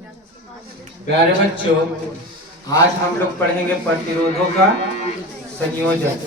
प्यारे बच्चों, आज हम लोग पढ़ेंगे प्रतिरोधों का संयोजन।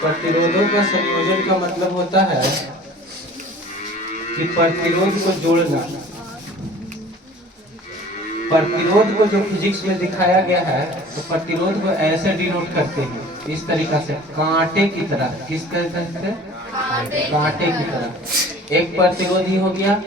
प्रतिरोधों का संयोजन का मतलब होता है कि प्रतिरोध को जोड़ना। प्रतिरोध को जो फिजिक्स में दिखाया गया है, तो प्रतिरोध को ऐसे डिनोट करते हैं, इस तरीका से, कांटे की तरह। किस तरह से? कांटे की तरह। एक प्रतिरोध ही हो गया,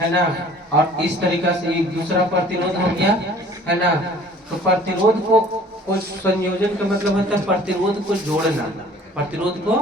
है ना, और इस तरीका से एक दूसरा प्रतिरोध हो गया, है ना। तो प्रतिरोध को संयोजन का मतलब होता है प्रतिरोध को जोड़ना। प्रतिरोध को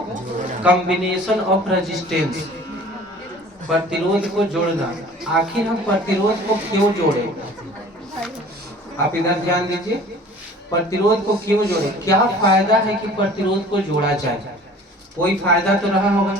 कॉम्बिनेशन ऑफ रेजिस्टेंस, प्रतिरोध को जोड़ना। आखिर हम प्रतिरोध को क्यों जोड़े? आप इधर ध्यान दीजिए, प्रतिरोध को क्यों जोड़े? क्या फायदा है कि प्रतिरोध को जोड़ा जाए? कोई फायदा तो रहा होगा।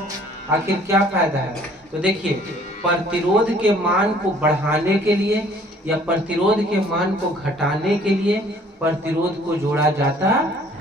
आखिर क्या फायदा है? तो देखिए, प्रतिरोध के मान को बढ़ाने के लिए या प्रतिरोध के मान को घटाने के लिए प्रतिरोध को जोड़ा जाता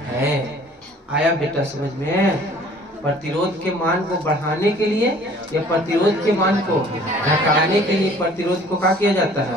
है। आया बेटा समझ में? प्रतिरोध के मान को बढ़ाने के लिए या प्रतिरोध के मान को घटाने के लिए प्रतिरोध को क्या किया जाता है?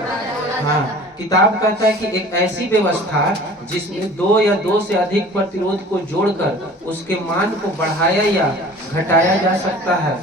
हाँ, किताब कहता है कि एक ऐसी व्यवस्था जिसमें दो या दो से अधिक प्रतिरोध को जोड़कर उसके मान को बढ़ाया या घटाया जा सकता है,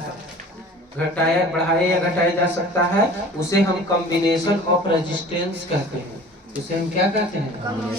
बढ़ाया या घटाया जा सकता है, उसे हम कॉम्बिनेशन ऑफ रेजिस्टेंस कहते हैं। उसे हम क्या कहते हैं?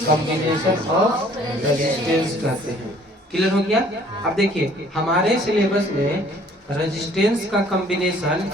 कॉम्बिनेशन ऑफ रेजिस्टेंस कहते हैं। क्लियर हो गया? अब देखिए, हमारे सिलेबस में रेजिस्टेंस का कॉम्बिनेशन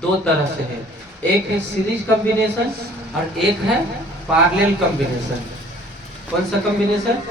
दो तरह से है। एक है सीरीज कॉम्बिनेशन और एक है पैरेलल कॉम्बिनेशन। कौन सा कॉम्बिनेशन?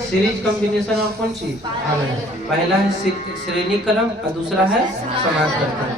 सीरीज कॉम्बिनेशन और कौन सी? पहला है श्रेणी क्रम और दूसरा है समांतर क्रम।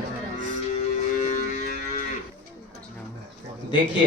देखिए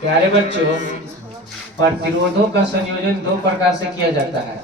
प्यारे बच्चों, प्रतिरोधों का संयोजन दो प्रकार से किया जाता है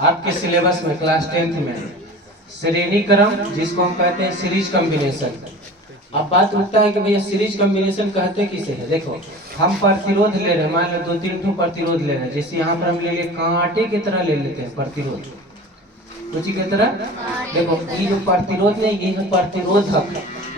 आपके सिलेबस में, क्लास 10th में। श्रेणी क्रम, जिसको हम कहते हैं सीरीज कॉम्बिनेशन। अब बात उठता है कि भैया सीरीज कॉम्बिनेशन कहते किसे है? देखो, हम प्रतिरोध ले रहे हैं, मान लो 2-3 ठो प्रतिरोध ले रहे हैं। जैसे यहाँ पर हम ले लिए कांटे की तरह ले लेते हैं प्रतिरोध, उसी की तरह। देखो, ये जो प्रतिरोध नहीं, ये है प्रतिरोधक।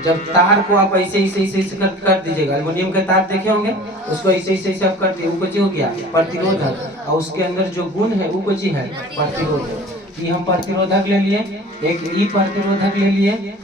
जब तार को आप ऐसे ऐसे कर दीजिएगा, एल्युमिनियम के तार देखे होंगे, उसको ऐसे ऐसे आप कर दिए, वो कुछ हो गया प्रतिरोधक, और उसके अंदर जो गुण है वो कुछ है प्रतिरोधक। ये हम प्रतिरोधक ले लिए, एक ई प्रतिरोधक ले लिए,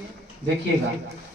देखिएगा,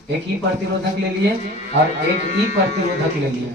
एक ही प्रतिरोधक ले लिए और एक ई प्रतिरोधक ले लिए।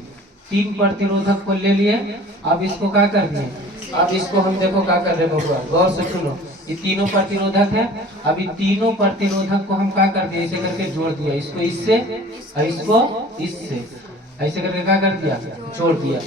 3 प्रतिरोधक को ले लिए। अब इसको क्या कर दिए? अब इसको हम देखो क्या कर रहे हैं, गौर से सुनो। ये तीनों प्रतिरोधक है। अभी तीनों प्रतिरोधक को हम क्या कर दिए? ऐसे करके जोड़ दिया, इसको इससे और इसको इससे, ऐसे करके क्या कर दिया? जोड़ दिया।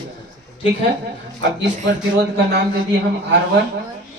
ठीक है। अब इस प्रतिरोध का नाम दे दिए हम R1,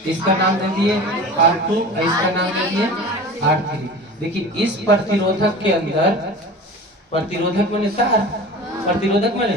इसका नाम दे दिए R2, इसका नाम दे दिए R3। देखिए, इस प्रतिरोधक के अंदर, प्रतिरोधक माने तार, प्रतिरोधक माने,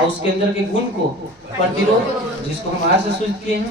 और उसके अंदर के गुण को प्रतिरोध, जिसको हम R से सूचित किए हैं।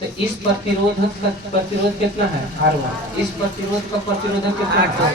तो इस प्रतिरोधक का प्रतिरोध कितना है? R1। इस प्रतिरोध का प्रतिरोधक कितना है?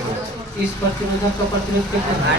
इस प्रतिरोधक का प्रतिरोध कितना है?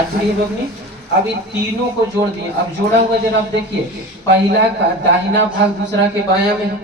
R3 है बबनी। अब इन तीनों को जोड़ दिए। अब जोड़ा हुआ जरा आप देखिए, पहला का दाहिना भाग दूसरा के बायां में है।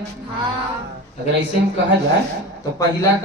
अगर ऐसे हम कहा जाए तो पहला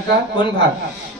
का कौन भाग?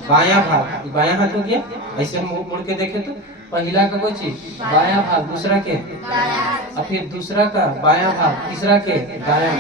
बायां भाग, बायां हाथ हो गया। ऐसे हम मुड़ के देखें तो पहला का कोई चीज बायां भाग, दूसरा के, और फिर दूसरा का बायां भाग, तीसरा के दायां।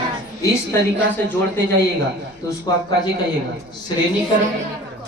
इस तरीका से जोड़ते जाइएगा तो उसको आप काजी कहिएगा? श्रेणी क्रम।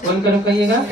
कौन क्रम कहिएगा?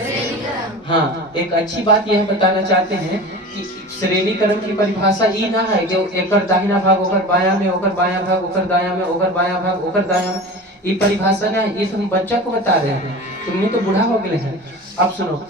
हाँ, एक अच्छी बात यह बताना चाहते हैं कि श्रेणी क्रम की परिभाषा ये ना है कि एकर दाहिना भाग ओकर बायां में, ओकर बायां भाग ओकर दायां में, ओकर बायां भाग ओकर दायां में। ये परिभाषा ना है, ये हम बच्चा को बता रहे हैं, तुमने तो बूढ़ा हो गए हैं। अब सुनो,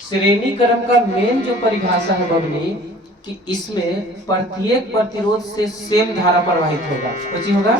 श्रेणी क्रम का मेन जो परिभाषा है बबनी, कि इसमें प्रत्येक प्रतिरोध से सेम धारा प्रवाहित होगा। कुछ होगा?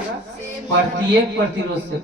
प्रत्येक प्रतिरोध से,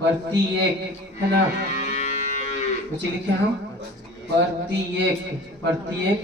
प्रत्येक, है ना, कुछ लिखे हम, प्रत्येक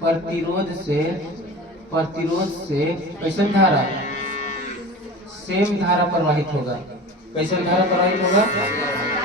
प्रतिरोध से कैसे धारा? सेम धारा प्रवाहित होगा। कैसे धारा प्रवाहित होगा?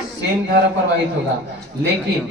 सेम धारा प्रवाहित होगा। लेकिन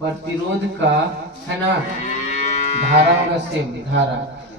प्रतिरोध का, है ना, धारा होगा सेम धारा,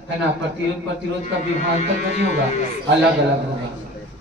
है ना। प्रतिरोध का विभवांतर नहीं होगा, अलग अलग होगा।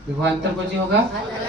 विभवांतर को जी होगा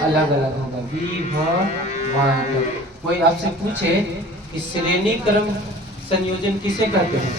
अलग अलग होगा, विभवांतर। कोई आपसे पूछे कि श्रेणी क्रम संयोजन किसे कहते हैं,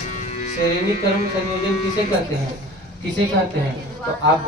श्रेणी क्रम संयोजन किसे कहते हैं, किसे कहते हैं, तो आप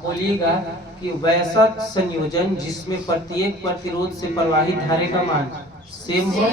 बोलिएगा कि वैसा संयोजन जिसमें प्रत्येक प्रतिरोध से प्रवाहित धारे का मान सेम हो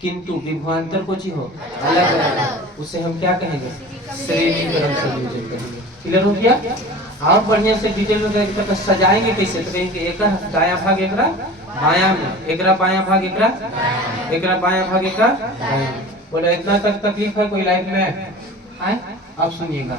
किंतु विभवांतर को जी हो अलग अलग, उसे हम क्या कहेंगे, श्रेणी क्रम संयोजन कहेंगे। क्लियर हो गया? और बढ़िया से डिटेल में तक सजाएंगे कैसे, तो कहेंगे एक दाया भाग एक बाया में, एक बाया भाग एक बाया भाग एक दाया। बोले इतना तक तकलीफ है कोई लाइफ में आए? अब सुनिएगा,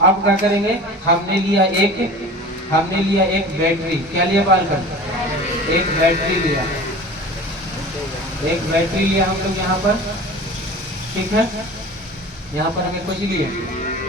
अब क्या करेंगे, हमने लिया एक बैटरी, क्या लिया बाल कर, एक बैटरी लिया हम लोग यहाँ पर, ठीक है, यहाँ पर हमें कुछ लिए।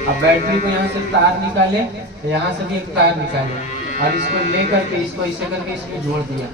अब बैटरी को यहाँ से तार निकाले, यहाँ से भी एक तार निकाले और इसको लेकर के इसको ऐसे करके इसमें जोड़ दिया।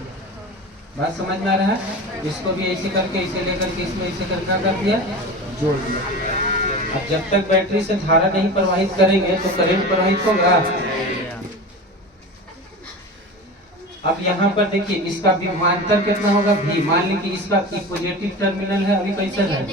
बात समझ में आ रहा है? इसको भी ऐसे करके इसे लेकर के इसमें ऐसे करना कर दिया, जोड़ दिया। अब जब तक बैटरी से धारा नहीं प्रवाहित करेंगे तो करंट प्रवाहित होगा। अब यहाँ पर देखिए इसका विभवांतर कितना होगा, भी। मान लीजिए इसका पॉजिटिव टर्मिनल है, अभी कैसा है,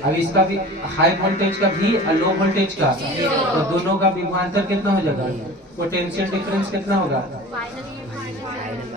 अब इसका भी हाई वोल्टेज का भी और लो वोल्टेज का, तो दोनों का विभवांतर कितना हो जाएगा, पोटेंशियल डिफरेंस कितना होगा,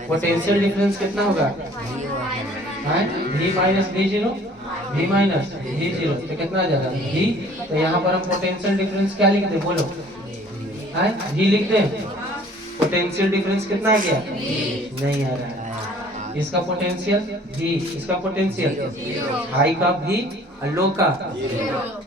पोटेंशियल डिफरेंस कितना होगा, V minus V0, V minus V0, तो कितना आ जाएगा V। तो यहाँ पर हम पोटेंशियल डिफरेंस क्या लिखते हैं, बोलो, V लिखते हैं। पोटेंशियल डिफरेंस कितना आ गया, नहीं आ रहा है। इसका पोटेंशियल V, इसका पोटेंशियल हाई का V और लो का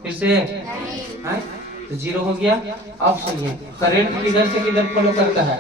फिर से है, तो 0 हो गया। अब सुनिए करंट किधर से किधर फ्लो करता है,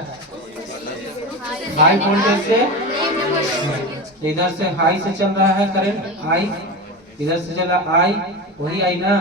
हाई वोल्टेज से, इधर से हाई से चल रहा है करंट, हाई इधर से चला आई, वही आई ना,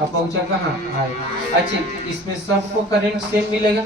अब पहुंचा कहाँ, आई। अच्छा, इसमें सबको करंट सेम मिलेगा,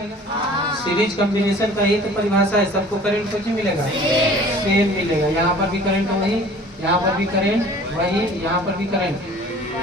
सीरीज कॉम्बिनेशन का ये तो परिभाषा है, सबको करंट कुछ मिलेगा, सेम मिलेगा। यहाँ पर भी करंट वही, यहाँ पर भी करंट वही, यहाँ पर भी करंट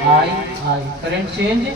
आई, करंट चेंज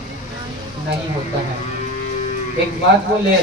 नहीं होता है। एक बात बोले,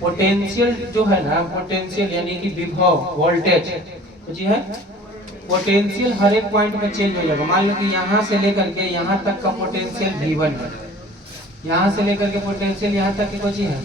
पोटेंशियल जो है ना, पोटेंशियल यानी कि विभव, वोल्टेज जी है, पोटेंशियल हर एक पॉइंट पर चेंज हो जाएगा। मान लो कि यहाँ से लेकर के यहाँ तक का पोटेंशियल V1 है, यहाँ से लेकर के पोटेंशियल यहाँ तक की कुछ है।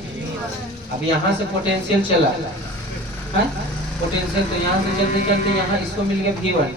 अब यहाँ से पोटेंशियल चला है, पोटेंशियल तो यहाँ से चलते चलते यहाँ इसको मिल गया V1,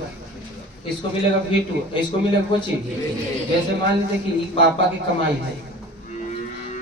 इसको मिलेगा V2, इसको मिलेगा कुछ। जैसे मान लीजिए कि पापा की कमाई है,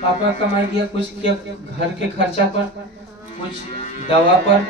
पापा कमाई किया कुछ, क्या घर के खर्चा पर, कुछ दवा पर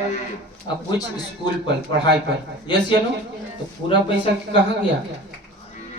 और कुछ स्कूल पर, पढ़ाई पर, यस या नो। तो पूरा पैसा कहाँ गया,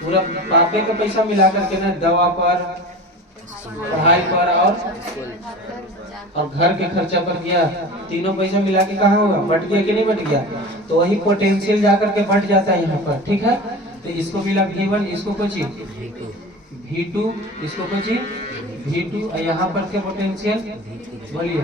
पूरा पापे का पैसा मिला करके ना, दवा पर, पढ़ाई पर और घर के खर्चा पर गया, तीनों पैसा मिला के कहाँ होगा, बट गया कि नहीं बट गया। तो वही पोटेंशियल जा करके बट जाता है यहाँ पर, ठीक है। तो इसको मिला V1, इसको कुछ V2, इसको कुछ V2, और यहाँ पर के पोटेंशियल बोलिए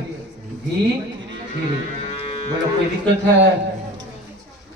V3। बोलो कोई दिक्कत है,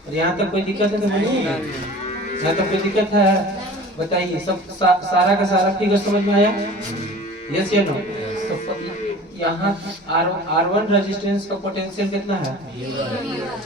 और यहाँ तक कोई दिक्कत है तो बोलिए, यहाँ तक कोई दिक्कत है बताइए। सब सारा का सारा फिगर समझ में आया, यस या नो। तो यहाँ R1 रेजिस्टेंस का पोटेंशियल कितना है,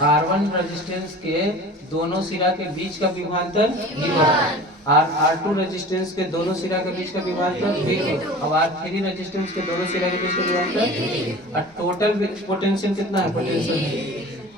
R1 रेजिस्टेंस के दोनों सिरा के बीच का विभवांतर V1, R2 रेजिस्टेंस के दोनों सिरा के बीच का विभवांतर V2, अब R3 रेजिस्टेंस के दोनों सिरा के बीच का विभवांतर। और टोटल पोटेंशियल कितना है, पोटेंशियल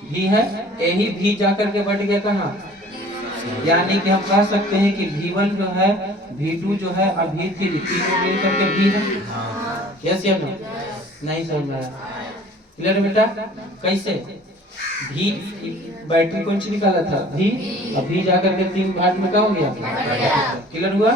V है, यही V जाकर के बढ़ गया कहाँ, यानी कि हम कह सकते हैं कि V1 जो है, V2 जो है और V3 तीनों मिल करके V है, यस या नो। नहीं समझ में आया, क्लियर बेटा। कैसे V बैटरी कौन सी निकाला था, V, अब V जाकर के 3 भाग में क्या हो गया, क्लियर हुआ।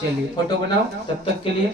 चलिए फोटो बनाओ तब तक के लिए।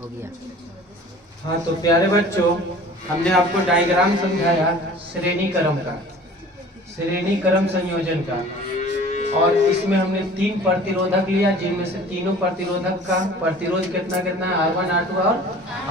हो गया। हाँ तो प्यारे बच्चों, हमने आपको डायग्राम समझाया श्रेणी क्रम का, श्रेणी क्रम संयोजन का, और इसमें हमने 3 प्रतिरोधक लिया, जिनमें से तीनों प्रतिरोधक का प्रतिरोध कितना कितना है, R1, R2 और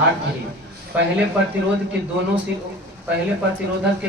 R3। पहले प्रतिरोधक के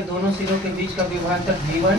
दोनों सिरों के बीच का विभवांतर V1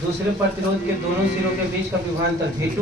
दूसरे प्रतिरोध के दोनों सिरों के बीच का विभवांतर V2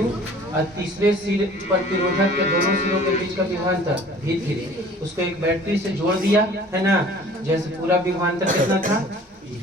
और तीसरे सिर प्रतिरोधक के दोनों सिरों के बीच का विभवांतर V3। उसको एक बैटरी से जोड़ दिया है ना, जैसे पूरा विभवांतर कितना था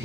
V,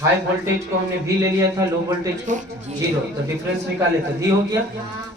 हाई वोल्टेज को हमने V ले लिया था, लो वोल्टेज को 0, तो डिफरेंस निकाले तो V हो गया।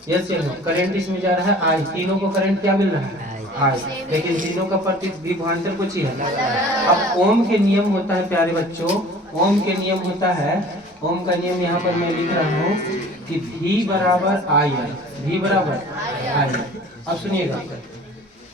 यस या नो? करंट इसमें जा रहा है I, तीनों को करंट क्या मिल रहा है I, लेकिन तीनों का प्रति विभवांतर कुछ ही है। अब ओम के नियम होता है प्यारे बच्चों, ओम के नियम होता है, ओम का नियम यहाँ पर मैं लिख रहा हूँ कि V बराबर I, V बराबर I। अब सुनिएगा,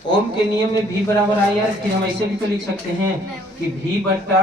ओम के नियम में V बराबर I, फिर हम ऐसे भी तो लिख सकते हैं कि V बट्टा,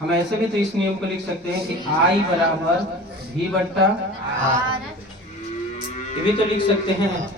हम ऐसे भी तो इस नियम को लिख सकते हैं कि I बराबर V बट्टा R, ये भी तो लिख सकते हैं।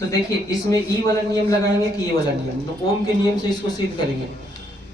तो देखिए इसमें ई वाला नियम लगाएंगे कि ये वाला नियम, तो ओम के नियम से इसको सिद्ध करेंगे।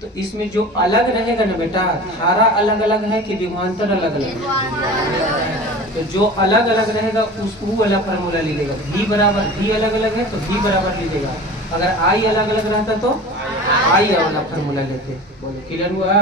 तो इसमें जो अलग रहेगा ना बेटा, धारा अलग अलग है कि विभवांतर अलग अलग है, तो जो अलग अलग रहेगा उसको वाला फॉर्मूला लीजिएगा। V बराबर V अलग अलग है तो V बराबर लीजिएगा, अगर I अलग अलग रहता तो I वाला फॉर्मूला लेते। बोलो क्लियर हुआ?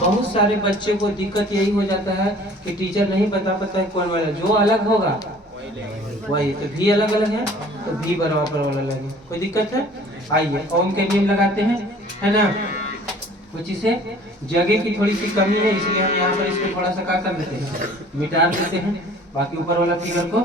बहुत सारे बच्चे को दिक्कत यही हो जाता है कि टीचर नहीं बता पाता है कौन वाला, जो अलग होगा वही, तो V अलग अलग है तो V बराबर वाला लगे, कोई दिक्कत है? आइए ओम के नियम लगाते हैं, है ना। कुछ इसे जगह की थोड़ी सी कमी है, इसलिए हम यहाँ पर इसको थोड़ा सा क्या कर देते हैं, मिटा देते हैं। बाकी ऊपर वाला फिगर को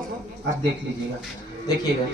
आप देख लीजिएगा, देखिएगा।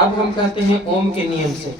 अब हम कहते हैं ओम के नियम से,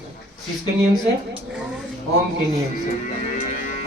किसके नियम से? ओम के नियम से,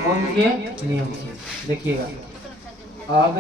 ओम के नियम से, देखिएगा। अब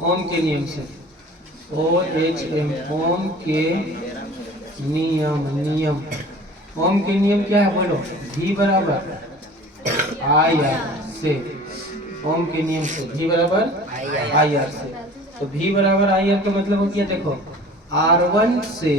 ओम के नियम से, OHM, ओम के नियम, नियम, ओम के नियम क्या है बोलो? V बराबर IR से, ओम के नियम से V बराबर IR से, तो V बराबर IR का मतलब हो गया, देखो R1 से,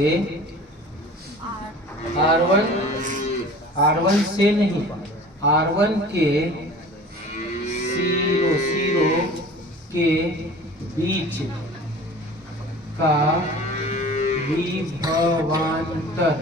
R1 से नहीं, R1 के सिरों के बीच का विभवांतर,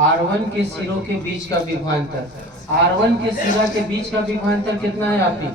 R1 के सिरों के बीच का विभवांतर, R1 के सिरा के बीच का विभवांतर कितना है आपकी?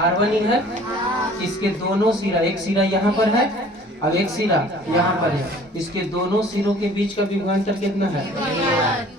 R1 ही है। इसके दोनों सिरा, एक सिरा यहाँ पर है और एक सिरा यहाँ पर है, इसके दोनों सिरों के बीच का विभवांतर कितना है?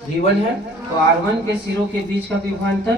V1 है। तो R1 के सिरों के बीच का विभवांतर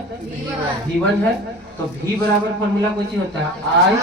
V1 है, तो V बराबर फॉर्मूला कुछ होता है I,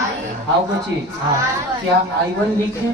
आओ बच्ची R। क्या I1 लिखे?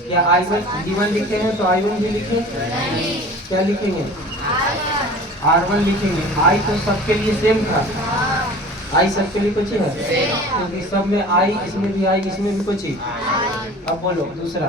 क्या I1 V1 लिखे हैं तो I1 भी लिखे? क्या लिखेंगे? R1 लिखेंगे। I तो सबके लिए सेम था, I सबके लिए कुछ है, क्योंकि सब में I, इसमें भी I, इसमें भी कुछ ही। अब बोलो दूसरा,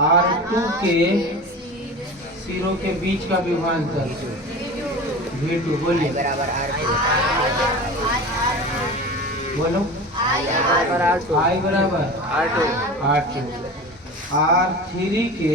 R2 के सिरों के बीच का विभवांतर V2, बोलिए बोलो। I बराबर R2, R3 के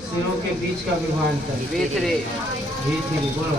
सिरों के बीच का विभवांतर V3, बोलो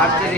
R3।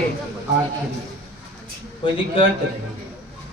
कोई दिक्कत?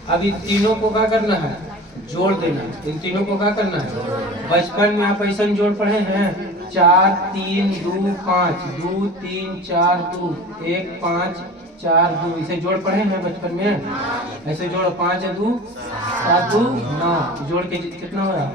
अब इन तीनों को क्या करना है? जोड़ देना। इन तीनों को क्या करना है? बचपन में आप ऐसा जोड़ पढ़े हैं, 4 3 2 5, 2 3 4 2, 1 5 4 2, इसे जोड़ पढ़े हैं बचपन में? ऐसे जोड़ो, 5 2 7 2 9, जोड़ के कितना हो रहा?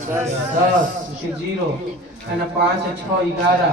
10, फिर 0 है ना, 5 6 11,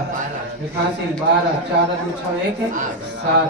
यहाँ से 12, 4 2 6 1 7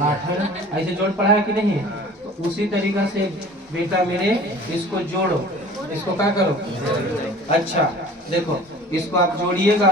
8 है ना। ऐसे जोड़ पढ़ा है कि नहीं? तो उसी तरीका से बेटा मेरे इसको जोड़ो, इसको क्या करो? अच्छा देखो, इसको आप जोड़िएगा,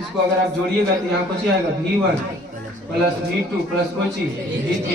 इसको अगर आप जोड़िएगा तो यहाँ कुछ आएगा V1 plus V2 plus Kochi V3,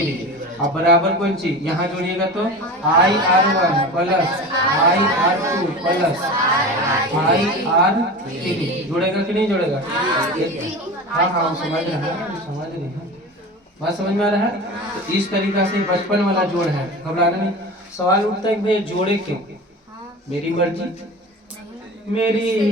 अब बराबर कौन सी यहाँ जोड़िएगा तो IR1 plus IR2 plus IR3, जोड़ेगा कि नहीं जोड़ेगा? हाँ हाँ समझ रहे हैं, बात समझ में आ रहा है। तो इस तरीका से बचपन वाला जोड़ है, घबराना नहीं। सवाल उठता है कि भाई जोड़े क्यों? मेरी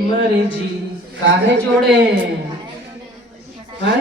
मर्जी काहे जोड़े हैं?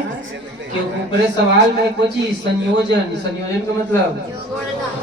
क्यों? ऊपरे सवाल में कुछ संयोजन का मतलब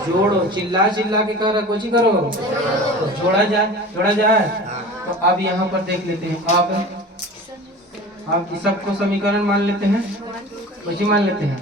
जोड़ो, चिल्ला के कह रहा कुछ करो, जोड़ा जाए। तो अब यहाँ पर देख लेते हैं, अब इस सबको समीकरण मान लेते हैं, कुछ ही मान लेते हैं।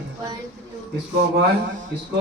इसको 1, इसको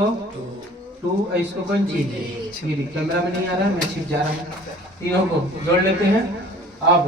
2, इसको कौन चीज 3। कैमरा में नहीं आ रहा है, मैं छिप जा रहा हूँ। तीनों को जोड़ लेते हैं। अब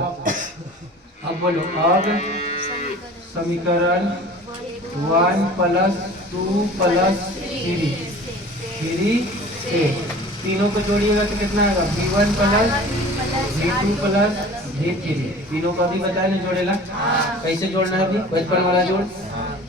बोलो, अब समीकरण 1 + 2 + 3 से तीनों को जोड़िएगा तो कितना आएगा? V1 + V2 + V3। तीनों को अभी बताया ना जोड़ेला, कैसे जोड़ना है अभी, बचपन वाला जोड़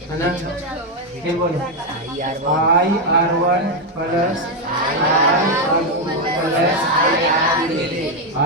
है ना। फिर बोलो IR1 +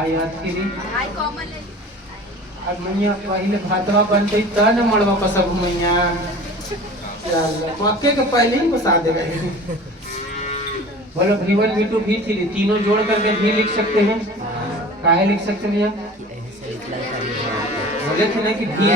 IR3। अब मैया पहले भातवा बनते त न मड़वा पसब मैया मक्के के पहले ही बसा देगा। बोलो V1 V2 V3 तीनों जोड़ करके भी लिख सकते हैं। काहे लिख सकते हैं भैया? बोले थे ना कि भी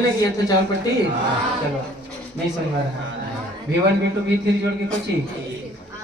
ना किया था 4 पट्टी। चलो नहीं समझ रहा। V1 V2 V3 जोड़ के कुछ ही।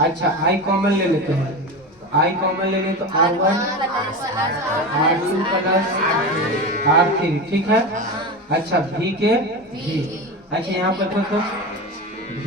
अच्छा I कॉमन ले लेते हैं। I कॉमन ले लें तो R1 R2 + R3 ठीक है। अच्छा V के V। अच्छा यहाँ पर तो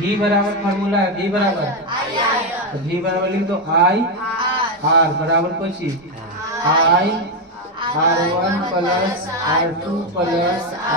V बराबर फार्मूला है, V बराबर तो V बराबर लिख दो I R बराबर कुछ ही I R1 + R2 +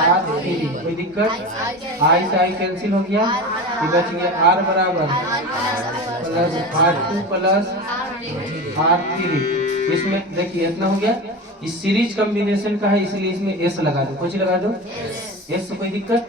R3। कोई दिक्कत? I से I कैंसिल हो गया, ये बच गया R बराबर +R2 + R3। इसमें देखिए इतना हो गया। इस सीरीज कॉम्बिनेशन का है इसलिए इसमें S लगा दो, कुछ लगा दो S से कोई दिक्कत?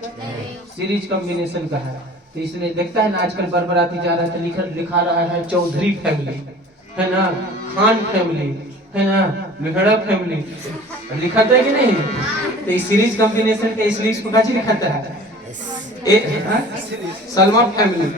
सीरीज कॉम्बिनेशन का है तो इसलिए देखता है ना आजकल बरबराती जा रहा है तो लिखा रहा है चौधरी फैमिली है ना, खान फैमिली है ना, मेहरा फैमिली लिखाता है कि नहीं? तो इस सीरीज कॉम्बिनेशन के इसलिए इसको काची लिखाता है सलमा फैमिली।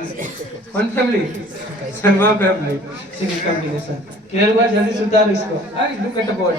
कौन family? Salma family. Series combination clear हुआ? जल्दी सुधारो इसको। अरे लुक एट द बोर्ड।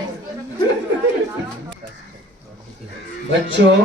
बच्चों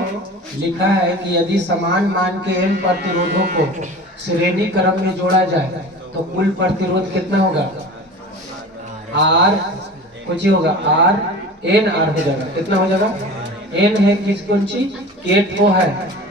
लिखा है कि यदि समान मान के n प्रतिरोधों को श्रेणी क्रम में जोड़ा जाए तो कुल प्रतिरोध कितना होगा? R कुछ ही होगा R N R हो जाएगा। कितना हो जाएगा? N है किस कौन सी 8 को है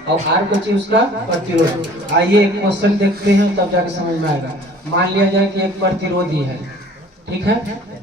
और R को चाहिए उसका प्रतिरोध। आइए एक क्वेश्चन देखते हैं तब जाके समझ में आएगा। मान लिया जाए कि एक प्रतिरोधी है, ठीक है,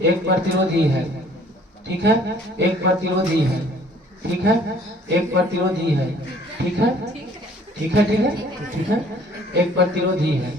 एक प्रतिरोधी है, ठीक है, एक प्रतिरोधी है, ठीक है, एक प्रतिरोधी है, ठीक है, ठीक है, ठीक है, ठीक है, एक प्रतिरोधी है,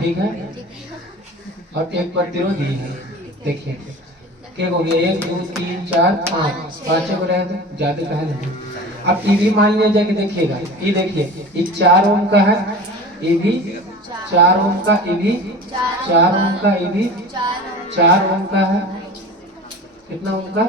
ठीक है, और एक प्रतिरोधी है। देखिए क्या हो गया? 1 2 3 4 5 पांचों को रहे तो ज्यादा कहा नहीं। अब ये भी मान लिया जाए कि देखिएगा ये देखिए ये 4 ओम का है, ये भी 4 ओम का, ये भी 4 ओम का, ये भी 4 ओम का है। कितना ओम का?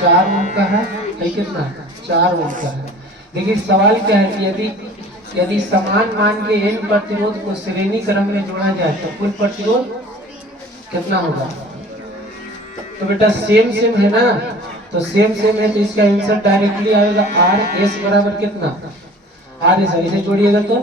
4 ओम का है। ये कितना? 4 ओम का है। देखिए सवाल क्या है कि यदि समान मान के n प्रतिरोध को श्रेणी क्रम में जोड़ा जाए तो कुल प्रतिरोध कितना होगा? तो बेटा सेम है ना, तो सेम है तो इसका आंसर डायरेक्टली आएगा R S बराबर कितना? R S ऐसे जोड़िएगा तो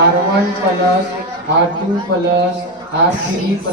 R1 + R2 + R3 +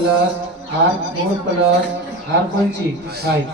R4 + R कौन सी 5,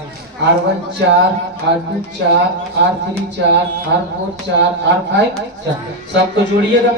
R1 4 R2 4 R3 4 R4 4 R5 4 सबको जोड़िएगा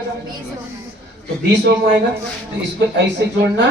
तो 20 ओम आएगा। तो इसको ऐसे जोड़ना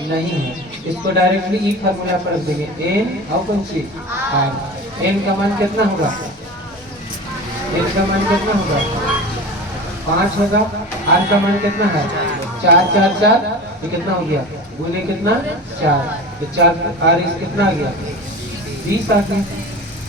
नहीं है, इसको डायरेक्टली ई फार्मूला पर रख देंगे। n और कौन सी R। n का मान कितना होगा? n का मान कितना होगा? 5 होगा। R का मान कितना है? 4 4 4 ये कितना हो गया? गुने कितना? 4 तो 4 R इस कितना आ गया? 20 आ गया।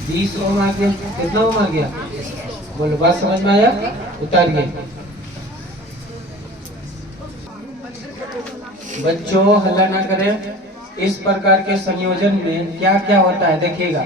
20 ओम आ गया। कितना ओम आ गया? बोलो बात समझ में आया? उतारिए। बच्चों हल्ला ना करें। इस प्रकार के संयोजन में क्या क्या होता है देखिएगा।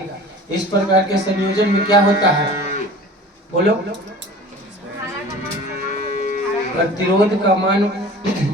इस प्रकार के संयोजन में क्या होता है बोलो? प्रतिरोध का मान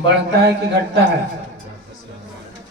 बढ़ता है कि घटता है?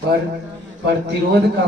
प्रतिरोध का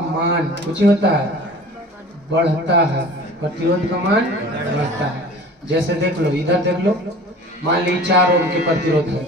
मान कुछ होता है बढ़ता है। प्रतिरोध का मान बढ़ता है। जैसे देख लो इधर देख लो, मान ली 4 ओम के प्रतिरोध है,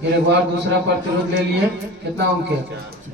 फिर एक बार दूसरा प्रतिरोध ले लिए कितना ओम के?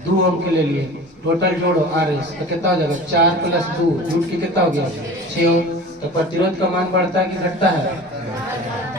2 ओम के ले लिए। टोटल जोड़ो आर एस तो कितना हो जाएगा? 4 + 2 जुट के कितना हो गया? 6 ओम। तो प्रतिरोध का मान बढ़ता है कि घटता है?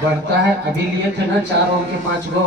बढ़ता है। अभी लिए थे ना 4 ओम के 5 गो,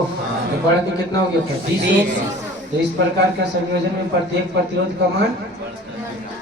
तो बढ़ के कितना हो गया था? 20 ओम। तो इस प्रकार का संयोजन में प्रत्येक प्रतिरोध का मान,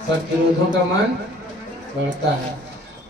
प्रतिरोधों का मान बढ़ता है।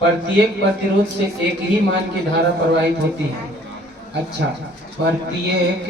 प्रत्येक प्रतिरोध से एक ही मान की धारा प्रवाहित होती है। अच्छा, प्रत्येक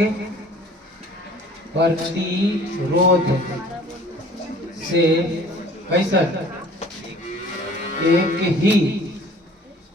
प्रतिरोध से कैसा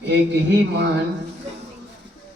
एक ही मान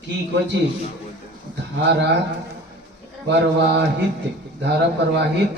की कुछ धारा प्रवाहित होती है।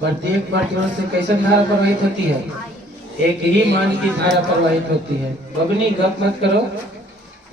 प्रत्येक प्रतिरोध से कैसे धारा प्रवाहित होती है? एक ही मान की धारा प्रवाहित होती है। बबनी गप मत करो,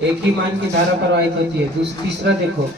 एक ही मान की धारा प्रवाहित होती है। तीसरा देखो,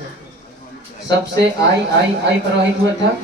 सबसे आई प्रवाहित हुआ था।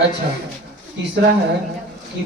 अच्छा, तीसरा है कि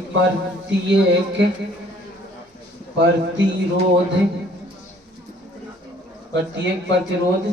प्रत्येक प्रतिरोध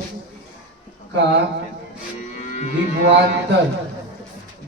का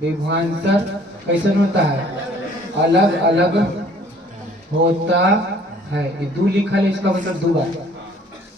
विभवांतर कैसे होता है? अलग अलग होता है। ये दो लिखा है, इसका मतलब दो बार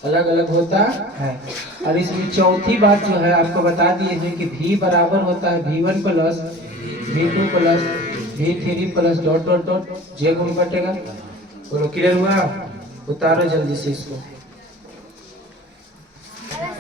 अलग अलग होता है। और इसमें चौथी बात जो है आपको बता दिए थे कि V बराबर होता है V1 plus V2 plus V3 plus dot dot dot J को कटेगा। बोलो क्लियर हुआ? उतारो जल्दी से इसको,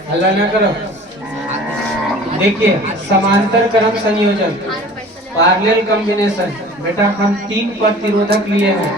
हल्ला ना करो। देखिए, समांतर क्रम संयोजन, पैरेलल कॉम्बिनेशन। बेटा हम 3 प्रतिरोधक लिए हैं।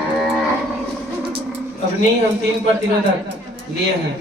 अब नहीं, हम 3 प्रतिरोधक लिए हैं।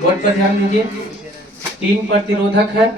बोर्ड पर ध्यान दीजिए, 3 प्रतिरोधक है।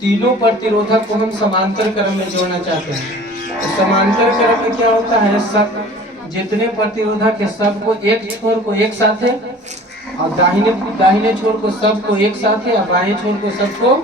तीनों प्रतिरोधक को हम समांतर क्रम में जोड़ना चाहते हैं। तो समांतर क्रम में क्या होता है? सब जितने प्रतिरोधक है सबको एक छोर को एक साथ है, और दाहिने छोर को सबको एक साथ है, और बाएं छोर को सबको,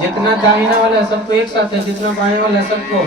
जितना दाहिना वाला है सबको एक साथ है, जितना बाएं वाला है सबको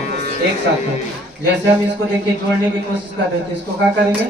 एक साथ है। जैसे हम इसको देखिए जोड़ने की कोशिश कर रहे थे, इसको क्या करेंगे?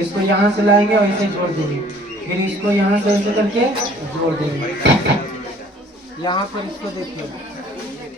इसको यहाँ से लाएंगे और इसे जोड़ देंगे, फिर इसको यहाँ से ऐसे करके जोड़ देंगे। यहाँ पर इसको देखिए,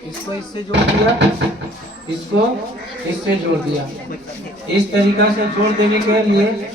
इसको इससे जोड़ दिया, इसको इससे जोड़ दिया। इस तरीका से जोड़ देने के लिए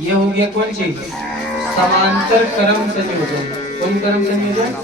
ये हो गया कौन चीज? समांतर क्रम संयोजन। कौन क्रम संयोजन?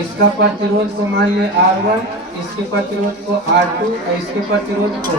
इसका प्रतिरोध को मान लिया R1, इसके प्रतिरोध को R2 और इसके प्रतिरोध को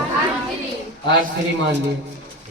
R3 मान लिए।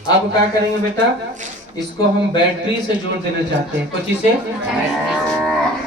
अब क्या करेंगे बेटा? इसको हम बैटरी से जोड़ देना चाहते हैं। कुछ से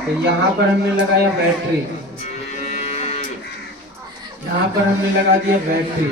तो यहाँ पर हमने लगाया बैटरी, यहाँ पर हमने लगा दिया बैटरी।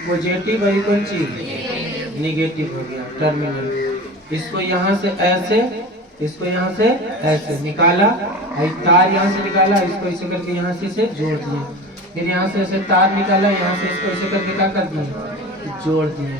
पॉजिटिव और कौन चीज? निगेटिव हो गया टर्मिनल। इसको यहाँ से ऐसे, इसको यहाँ से ऐसे निकाला, और तार यहाँ से निकाला, इसको ऐसे करके यहाँ से इसे जोड़ दिए। फिर यहाँ से ऐसे तार निकाला, यहाँ से इसको ऐसे करके क्या कर दिए? जोड़ दिए।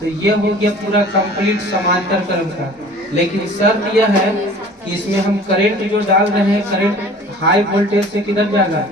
तो ये हो गया पूरा कंप्लीट समांतर क्रम का। लेकिन शर्त यह है कि इसमें हम करंट जो डाल रहे हैं, करंट हाई वोल्टेज से किधर जाएगा?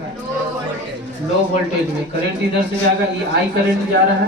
लो वोल्टेज में। करंट इधर से जाएगा, ये आई करंट जा रहा है,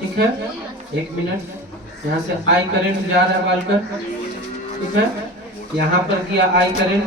ठीक है? एक मिनट, यहाँ से आई करंट जा रहा है बालकर, ठीक है? यहाँ पर गया आई करंट,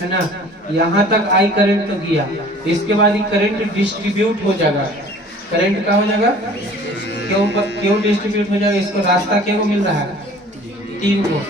है ना? यहाँ तक आई करंट तो गया। इसके बाद ये करंट डिस्ट्रीब्यूट हो जाएगा। करंट क्या हो जाएगा? क्यों डिस्ट्रीब्यूट हो जाएगा? इसको रास्ता क्यों मिल रहा है? 3 को।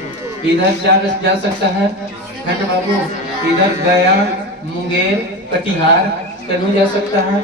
इधर जा सकता है ना बाबू? इधर गया, मुंगेर, कटिहार, कन्नू जा सकता है।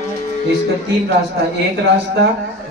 इसका 3 रास्ता, 1 रास्ता,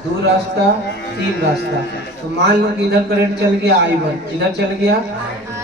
2 रास्ता, 3 रास्ता। तो मान लो कि इधर करंट चल गया I1, इधर चल गया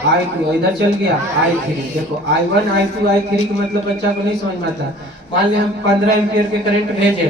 I2, इधर चल गया I3। देखो I1, I2, I3 का मतलब बच्चा को नहीं समझ में आता। मान लिया हम 15 एम्पियर के करंट भेजे,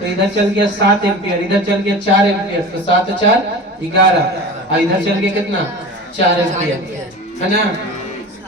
तो इधर चल गया 7 एम्पियर, इधर चल गया 4 एम्पियर, तो 7 4 11, और इधर चल गया कितना? 4 एम्पियर, है ना?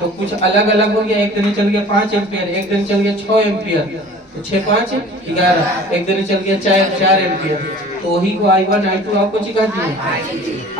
तो कुछ अलग अलग हो गया। एक दिन चल गया 5 एम्पियर, एक दिन चल गया 6 एम्पियर, तो 6 5 11, एक दिन चल गया 4 एम्पियर। तो वही को I1 I2 आपको चिका दिए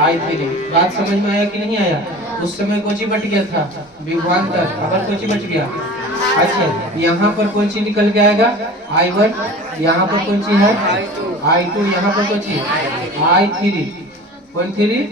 I3। बात समझ में आया कि नहीं आया? उस समय कोची बट गया था विभवांतर, अब कोची बच गया। अच्छा, यहाँ पर कौन सी निकल के आएगा? I1, यहाँ पर कौन सी है? I2, यहाँ पर कौन सी? I3, कौन 3?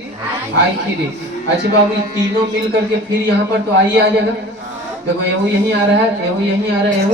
I3। अच्छा बाबू, तीनों मिल करके फिर यहाँ पर तो आई आ जाएगा। देखो ये यहीं आ रहा है, ये यहीं आ रहा है,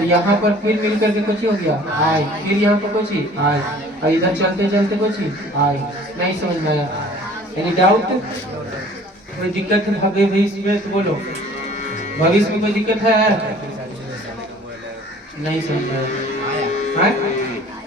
तो यहाँ पर फिर मिल करके कुछ हो गया आई, फिर यहाँ पर कुछ आई, और इधर चलते चलते कुछ आई। नहीं समझ में आया? Any doubt? कोई दिक्कत है भविष्य में तो बोलो, भविष्य में कोई दिक्कत है? नहीं समझ में आया?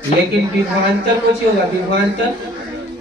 लेकिन विभवांतर कुछ होगा, विभवांतर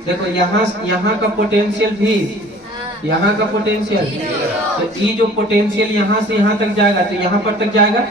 देखो यहाँ का पोटेंशियल भी, यहाँ का पोटेंशियल, तो ये जो पोटेंशियल यहाँ से यहाँ तक जाएगा तो यहाँ पर तक जाएगा,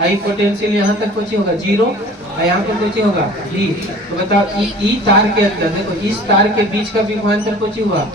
आई पोटेंशियल यहाँ तक कुछ होगा जीरो, और यहाँ पर कुछ होगा ई। तो बताओ ई तार के अंदर देखो, इस तार के बीच का विभवांतर कुछ हुआ,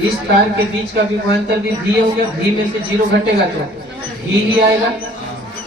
इस तार के बीच का विभवांतर भी भी हो गया, भी में से जीरो घटेगा तो भी ही आएगा।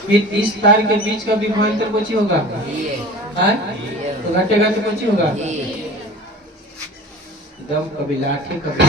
फिर इस तार के बीच का विभवांतर कुछ होगा, तो घटेगा तो कुछ होगा, दम कभी लाठी कभी।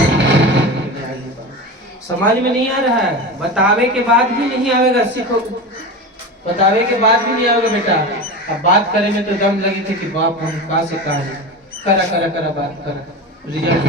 समझ में नहीं आ रहा है? बतावे के बाद भी नहीं आएगा, सीखो, बतावे के बाद भी नहीं आएगा बेटा। अब बात करे में तो दम लगी थे कि बाप हम कहा से कहा है, करा करा करा बात करा, रिजल्ट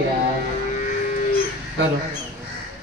यार करो।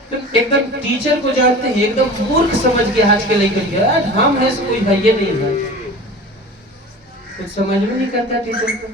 तो एकदम टीचर को जानते हैं, एकदम मूर्ख समझ के आज के लेकर के हम है कोई भैया नहीं है, कुछ समझ में नहीं करता टीचर को।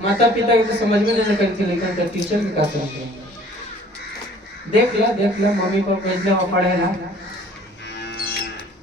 माता पिता को तो समझ में नहीं करती, लेकिन टीचर भी क्या समझते हैं। देख ला मम्मी पापा भेजना और पढ़ेगा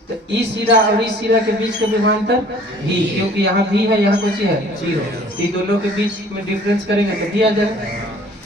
तो ई सिरा और इस सिरा के बीच का विभवांतर भी, क्योंकि यहाँ भी है यहाँ कुछ है जीरो, तो दोनों के बीच में डिफरेंस करेंगे तो दिया जाए।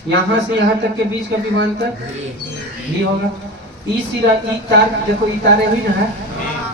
यहाँ से यहाँ तक के बीच का विभवांतर भी होगा। ई सिरा ई तार देखो, ई तारे हुई ना है,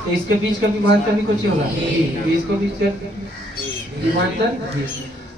तो इसके बीच का विभवांतर भी कुछ होगा, इसको बीच का विभवांतर।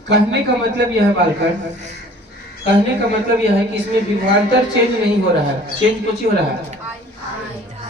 कहने का मतलब यह है बालकन, कहने का मतलब यह है कि इसमें विभवांतर चेंज नहीं हो रहा है, चेंज कुछ हो रहा है,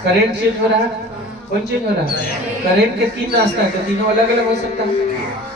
करंट चेंज हो रहा है। कौन चेंज हो रहा है? करंट के तीन रास्ता है, तो तीनों अलग अलग हो सकता है।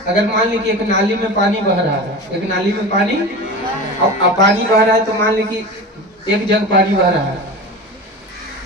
अगर मान ली कि एक नाली में पानी बह रहा है, एक नाली में पानी, अब पानी बह रहा है तो मान ली कि एक जग पानी बह रहा है,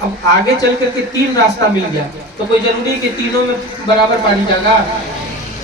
अब आगे चल करके तीन रास्ता मिल गया, तो कोई जरूरी है कि तीनों में बराबर पानी जाएगा?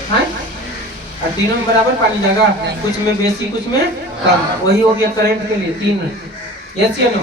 हाँ, और तीनों में बराबर पानी जाएगा, कुछ में बेसी कुछ में कम। वही हो गया करंट के लिए तीन। यस या नो?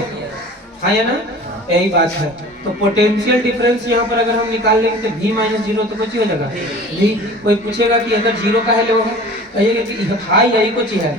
हाँ या ना? यही बात है। तो पोटेंशियल डिफरेंस यहाँ पर अगर हम निकाल लेंगे तो v माइनस जीरो तो कुछ हो जाएगा v। कोई पूछेगा कि अगर जीरो का है लो है, कहिएगा कि हाई यही कुछ है,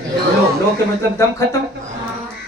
लो के मतलब दम खत्म,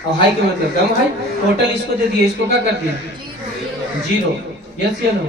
और हाई के मतलब दम हाई। टोटल इसको दे दिए, इसको क्या कर दिया जीरो। यस या नो?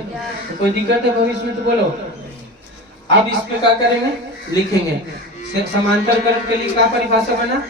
तो कोई दिक्कत है भविष्य में तो बोलो। अब इस पे क्या करेंगे, लिखेंगे समांतर करंट के लिए क्या परिभाषा बना,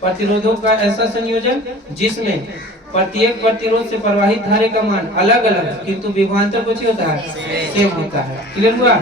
प्रतिरोधों का ऐसा संयोजन जिसमें प्रत्येक प्रतिरोध से प्रवाहित धारे का मान अलग अलग किंतु विभवांतर कुछ होता है, सेम होता है। क्लियर हुआ?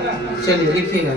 चलिए लिखिएगा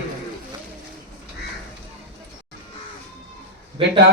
बेटा।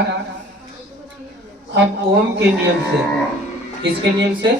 अब ओम के नियम से, किसके नियम से?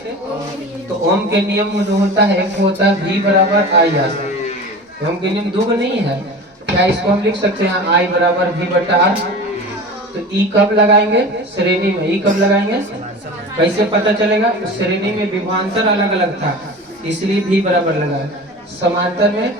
तो ओम के नियम में जो होता है, एक होता है v बराबर आई आर। ओम के नियम दो नहीं है क्या? इसको हम लिख सकते हैं आई बराबर v बटा आर। तो ई कब लगाएंगे? श्रेणी में। ई कब लगाएंगे? कैसे पता चलेगा? उस श्रेणी में विभवांतर अलग अलग था, इसलिए भी बराबर लगा। समांतर में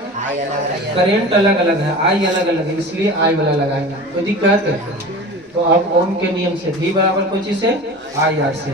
करंट अलग अलग है, आई अलग अलग है, इसलिए आई वाला लगाएंगे। तो दिक्कत है। तो अब ओम के नियम से भी बराबर कुछ से आई आर से।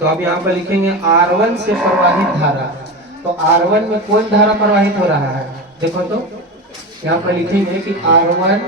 तो अब यहाँ पर लिखेंगे R1 से प्रवाहित धारा। तो R1 में कौन धारा प्रवाहित हो रहा है? देखो तो यहाँ पर लिखेंगे कि R1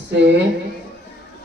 से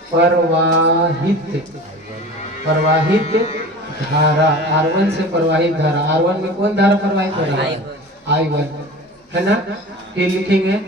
प्रवाहित धारा, R1 से प्रवाहित धारा। R1 में कौन धारा प्रवाहित हो रहा है? I1 है ना। फिर लिखेंगे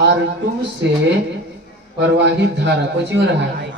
R2 से प्रवाहित धारा कुछ हो रहा है,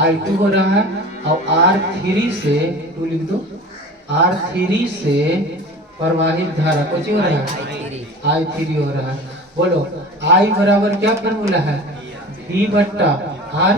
I2 हो रहा है। और R3 से, टू लिख दो, R3 से प्रवाहित धारा कुछ हो रहा है, I3 हो रहा है। बोलो I बराबर क्या फॉर्मूला है? V बट्टा R,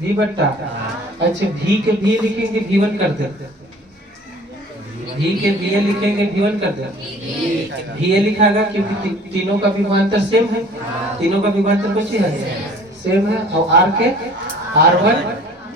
V बट्टा। अच्छा V के V लिखेंगे V1 कर दे, V के V लिखेंगे V1 कर दे। V लिखागा क्योंकि तीनों का विभवांतर सेम है, तीनों का विभवांतर कुछ है, सेम है। और R के R1,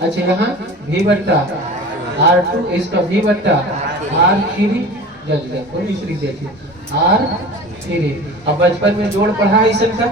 अच्छा यहाँ V बट्टा R2, इसका V बट्टा R3, देखिए R3। अब बचपन में जोड़ पढ़ा है इसन का,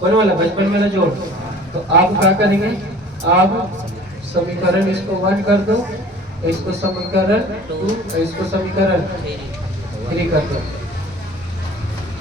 कौन वाला बचपन में ना जोड़। तो आप क्या करेंगे, आप समीकरण इसको 1 कर दो, इसको समीकरण 2, इसको समीकरण 3 कर दो।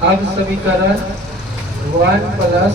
अब समीकरण 1 प्लस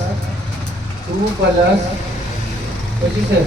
2 प्लस 25 है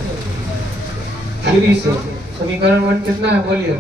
3 से समीकरण 1 कितना है बोलिए।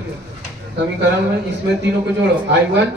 समीकरण में इसमें तीनों को जोड़ो, I1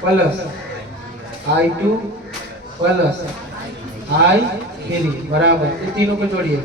plus I2 plus I3 बराबर, ये तीनों को जोड़िए,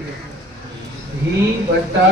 V बट्टा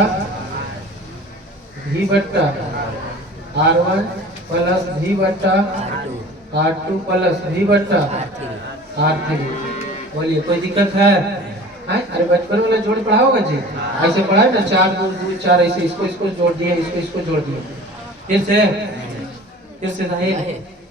R1 प्लस V बट्टा R2 प्लस V बट्टा R3। बोलिए कोई दिक्कत है? अरे बचपन वाला जोड़ पढ़ा होगा जी, ऐसे पढ़ा है ना, 4 2 2 4 ऐसे, इसको जोड़ दिए, इसको जोड़ दिए, फिर से नहीं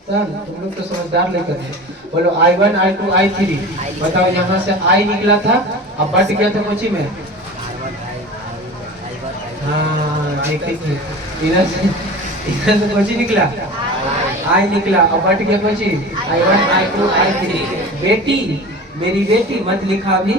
तब तुम लोग तो समझदार लेकर बोलो I1 I2 I3। बताओ यहाँ से I निकला था, अब बट गया था कोची में। हाँ देखिए इधर से कोची निकला, I निकला, अब बट गया कोची, I1 I2 I3। बेटी मेरी बेटी मत लिखा अभी,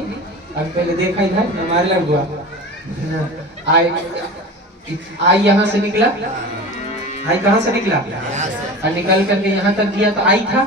पहले देखा इधर हमारे लग हुआ I यहाँ से निकला, I कहाँ से निकला, और निकल करके यहाँ तक गया तो I था,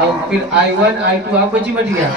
और फिर I1 I2 आप बची बट गया,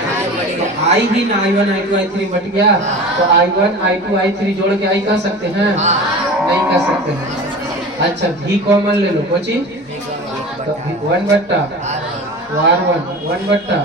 तो I ही ना I1 I2 I3 बट गया, तो I1 I2 I3 जोड़ के I कह सकते हैं? नहीं कह सकते हैं। अच्छा भी कॉमन ले लो, बची तो 1 बट्टा R1 1 बट्टा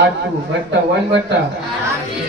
R2 बट्टा 1 बट्टा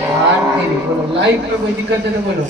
R3। बोलो लाइफ में कोई दिक्कत है तो बोलो,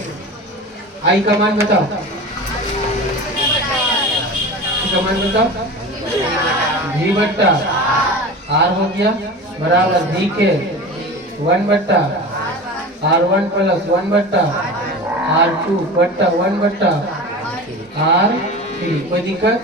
I का मान बताओ, का मान बताओ, V बट्टा R हो गया बराबर V के 1 बट्टा R1 प्लस 1 बट्टा R2 बट्टा 1 बट्टा R3। कोई दिक्कत?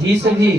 जी से भी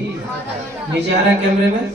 नीचे आ रहा है कैमरे में,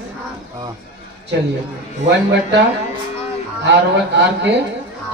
चलिए 1 बट्टा R1 R के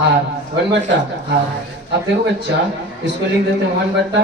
R 1 बट्टा R। अब देखो बच्चा इसको लिख देते हैं 1 बट्टा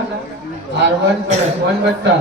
R1 प्लस 1 बट्टा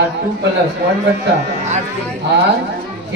R2 प्लस 1 बट्टा R3।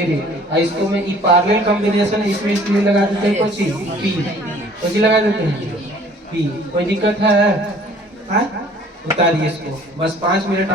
इसको में पैरेलल कॉम्बिनेशन है, इसमें इसलिए लगा देते हैं कोची P, लगा देते हैं P। कोई दिक्कत है? उतारिए इसको, बस 5 मिनट।